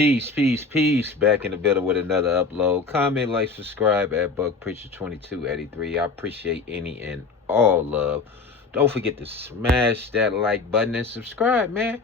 Peace, peace, peace. Back in the building with another upload. Comment, like, subscribe at Buck Preacher 2283. I appreciate any and all love. Don't forget to smash that like button and subscribe, man.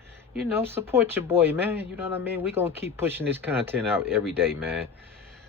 Support your boy, man. You know what I mean? We gonna keep pushing this content out every day, man.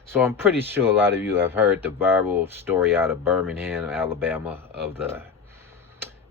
So I'm pretty sure a lot of you have heard the viral story out of Birmingham, Alabama, of the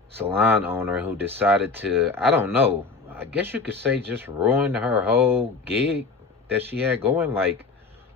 salon owner who decided to, I don't know, I guess you could say just ruin her whole gig that she had going. Like,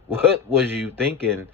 what was you thinking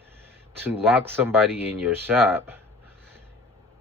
to lock somebody in your shop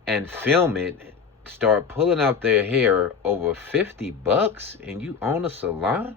and film it, start pulling out their hair over 50 bucks and you own a salon?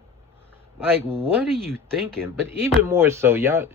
Like, what are you thinking? But even more so, y'all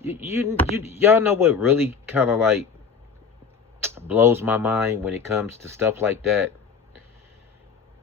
know what really kind of like blows my mind when it comes to stuff like that.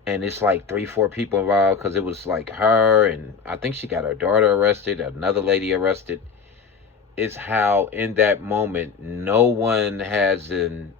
And it's like 3 4 people involved, because it was like her, and I think she got her daughter arrested, another lady arrested. Is how in that moment no one has an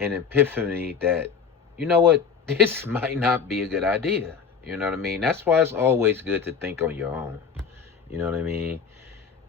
epiphany that, you know what, this might not be a good idea. You know what I mean? That's why it's always good to think on your own. You know what I mean?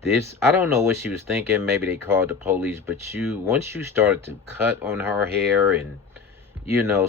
This, I don't know what she was thinking. Maybe they called the police, but once you started to cut on her hair and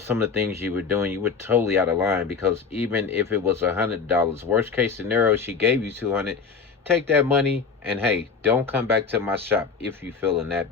some of the things you were doing, you were totally out of line. Because even if it was $100, worst case scenario, she gave you 200. Take that money and, hey, don't come back to my shop if you feeling that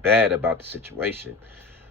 bad about the situation.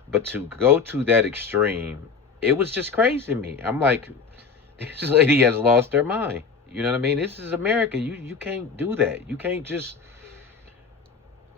But to go to that extreme, it was just crazy to me. I'm like, this lady has lost her mind. You know what I mean? This is America. You can't do that. You can't just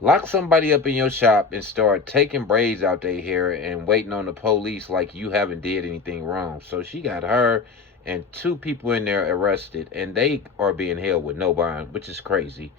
lock somebody up in your shop and start taking braids out their hair and waiting on the police like you haven't did anything wrong. So she got her and 2 people in there arrested, and they are being held with no bond, which is crazy.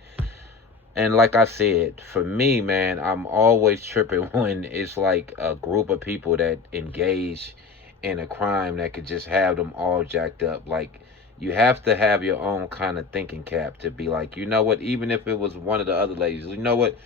And like I said, for me, man, I'm always tripping when it's like a group of people that engage in a crime that could just have them all jacked up. Like, you have to have your own kind of thinking cap to be like, you know what, even if it was one of the other ladies, you know what,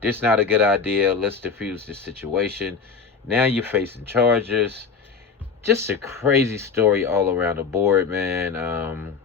this not a good idea. Let's diffuse this situation. Now you're facing charges. Just a crazy story all around the board, man.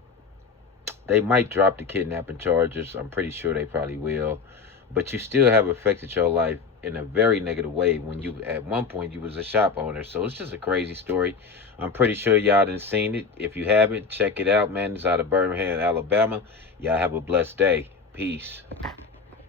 They might drop the kidnapping charges. I'm pretty sure they probably will. But you still have affected your life in a very negative way when you, at one point, you was a shop owner. So it's just a crazy story. I'm pretty sure y'all done seen it. If you haven't, check it out, man. It's out of Birmingham, Alabama. Y'all have a blessed day. Peace.